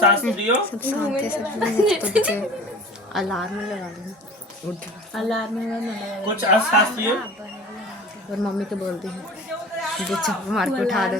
शास्त्रियों सब शांत है, सब तो अलार्म लगा देना, अलार्म लगा कुछ अशास्त्रियों और मम्मी को बोलती है जो चप्पल मार के उठा दे।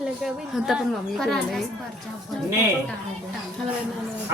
हाँ तब मम्मी को बोले ने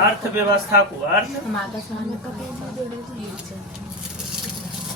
अर्थव्यवस्था को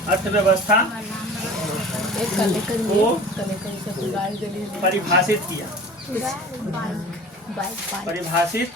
अर्थव्यवस्था को परिभाषित किया, परिभाषित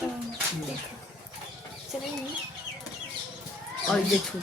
और ये छूट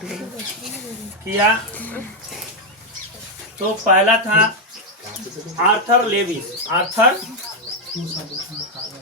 किया। तो पहला था आर्थर लेविस। आर्थर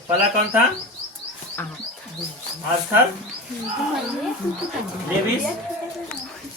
पहला कौन था? आर्थर लेविस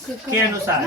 के अनुसार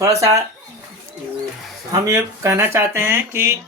थोड़ा सा हम ये कहना चाहते हैं कि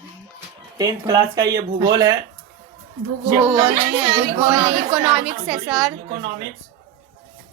10th क्लास का ये भूगोल है, भूगोल इकोनॉमिक्स है सर,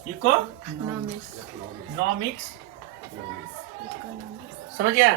इकोनॉमिक्स समझ गया?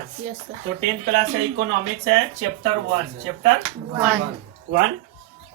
तो 10th क्लास का इकोनॉमिक्स है, चैप्टर 1।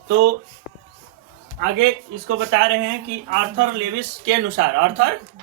तो आगे इसको बता रहे हैं कि आर्थर लेविस के अनुसार,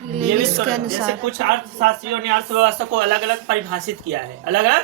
जैसे कुछ अर्थशास्त्रियों ने अर्थव्यवस्था को अलग अलग परिभाषित किया है, अलग अलग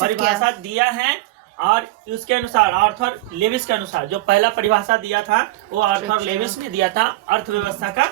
परिभाषा दिया है। और उसके अनुसार आर्थर लेविस के अनुसार जो पहला परिभाषा दिया था वो आर्थर लेविस ने दिया था अर्थव्यवस्था का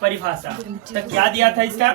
परिभाषा। तो क्या दिया था इसका?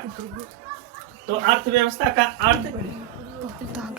तो अर्थव्यवस्था का अर्थ,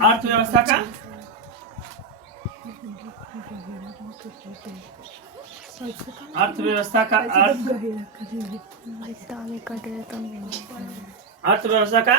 अर्थव्यवस्था का अर्थव्यवस्था का अर्थ, अर्थव्यवस्था का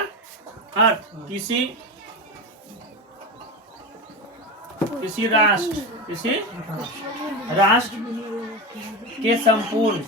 अर्थ किसी राष्ट्र के संपूर्ण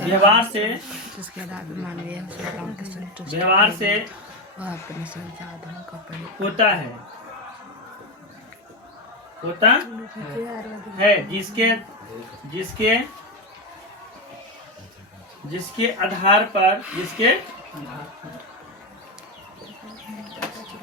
व्यवहार से अपने संसाधनों का प्रयोग होता है जिसके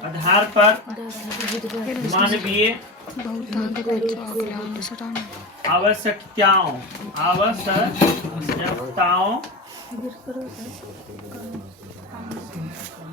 आधार पर मानवीय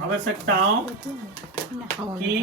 आवश्यकताओं की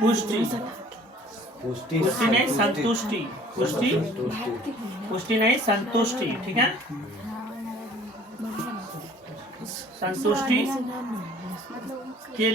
पुष्टि नहीं संतुष्टि, ठीक है? संतुष्टि के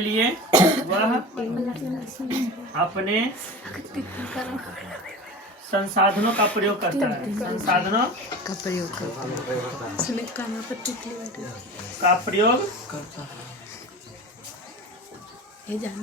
लिए वह अपने संसाधनों का प्रयोग करता है, संसाधनों का प्रयोग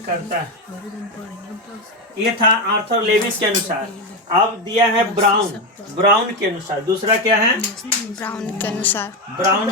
करता है। ये था आर्थर लेविस के अनुसार। अब दिया है ब्राउन के अनुसार। दूसरा क्या है? ब्राउन के अनुसार ब्राउन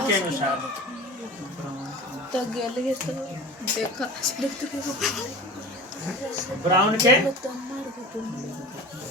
के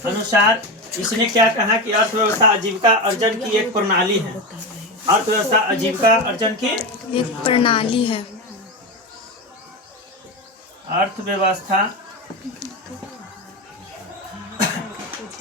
अनुसार इसने क्या कहा कि अर्थव्यवस्था आजीविका अर्जन की एक प्रणाली है। अर्थव्यवस्था आजीविका अर्जन की एक प्रणाली है। अर्थव्यवस्था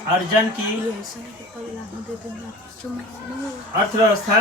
अर्जन की अर्थव्यवस्था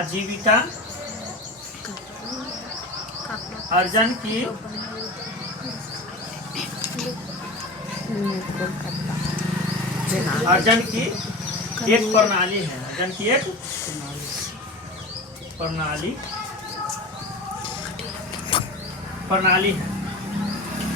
आजीविका अर्जन की एक प्रणाली है। अर्जन की एक प्रणाली है।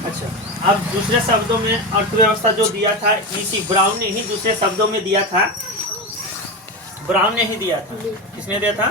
अच्छा, अब दूसरे शब्दों में अर्थव्यवस्था जो दिया था इसी ब्राउन ने ही दूसरे शब्दों में दिया था। ब्राउन ने ही दिया था। किसने दिया था?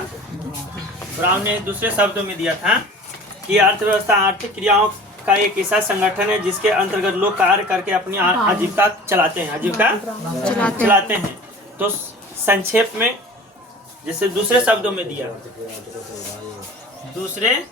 ब्राउन ने दूसरे शब्दों में दिया था कि अर्थव्यवस्था आर्थिक क्रियाओं का एक ऐसा संगठन है जिसके अंतर्गत लोग कार्य करके अपनी आजीविका चलाते हैं। तो संक्षेप में जैसे दूसरे शब्दों में दिया, दूसरे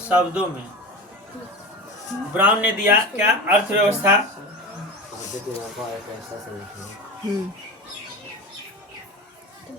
शब्दों में ब्राउन ने दिया क्या? अर्थव्यवस्था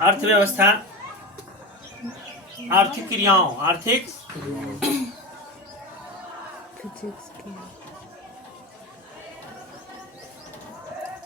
अर्थव्यवस्था आर्थिक क्रियाओं, आर्थिक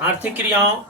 आर्थिक क्रियाओं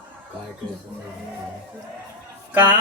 का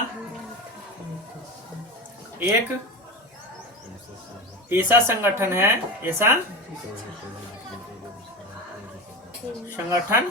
एक ऐसा संगठन है, ऐसा संगठन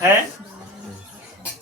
है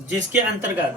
जिसके अंतर्गत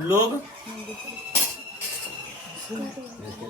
लोग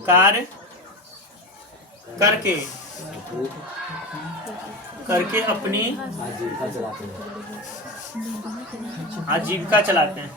कार्य करके अपनी आजीविका चलाते हैं।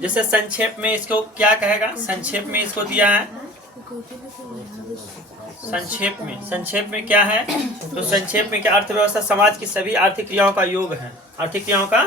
जैसे संक्षेप में इसको क्या कहेगा? संक्षेप में इसको दिया है, संक्षेप में क्या है? तो संक्षेप में क्या? अर्थव्यवस्था समाज की सभी आर्थिक क्रियाओं का योग है। आर्थिक क्रियाओं का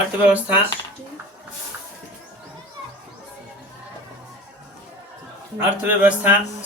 अर्थव्यवस्था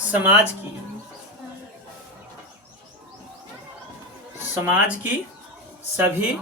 समाज की सभी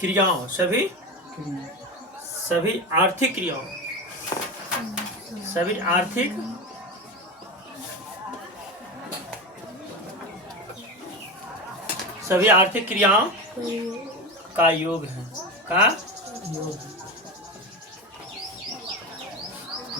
क्रियाओं, सभी आर्थिक क्रियाओं, सभी आर्थिक क्रियाओं का योग है,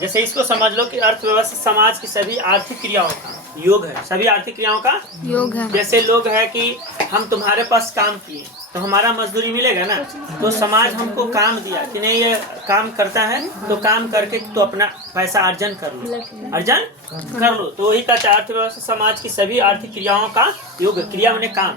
जैसे इसको समझ लो कि अर्थव्यवस्था समाज की सभी आर्थिक क्रियाओं का योग है, सभी आर्थिक क्रियाओं का योग है। जैसे लोग है कि हम तुम्हारे पास काम किए तो हमारा मजदूरी मिलेगा ना, तो समाज हमको काम दिया कि नहीं ये काम करता है तो काम करके तो अपना पैसा अर्जन कर लो, तो वही का अर्थव्यवस्था समाज की सभी आर्थिक क्रियाओं का योग है। क्रिया मैंने काम,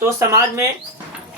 तो समाज में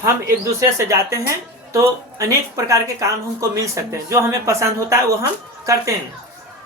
हम एक दूसरे से जाते हैं तो अनेक प्रकार के काम हमको मिल सकते हैं। जो हमें पसंद होता है वो हम करते हैं,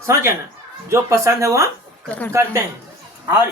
समझ गए ना? जो पसंद है वो हम करते हैं। और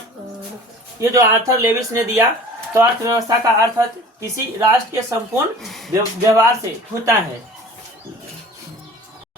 ये जो आर्थर लेविस ने दिया, तो अर्थव्यवस्था का अर्थ किसी राष्ट्र के संपूर्ण व्यवहार से होता है।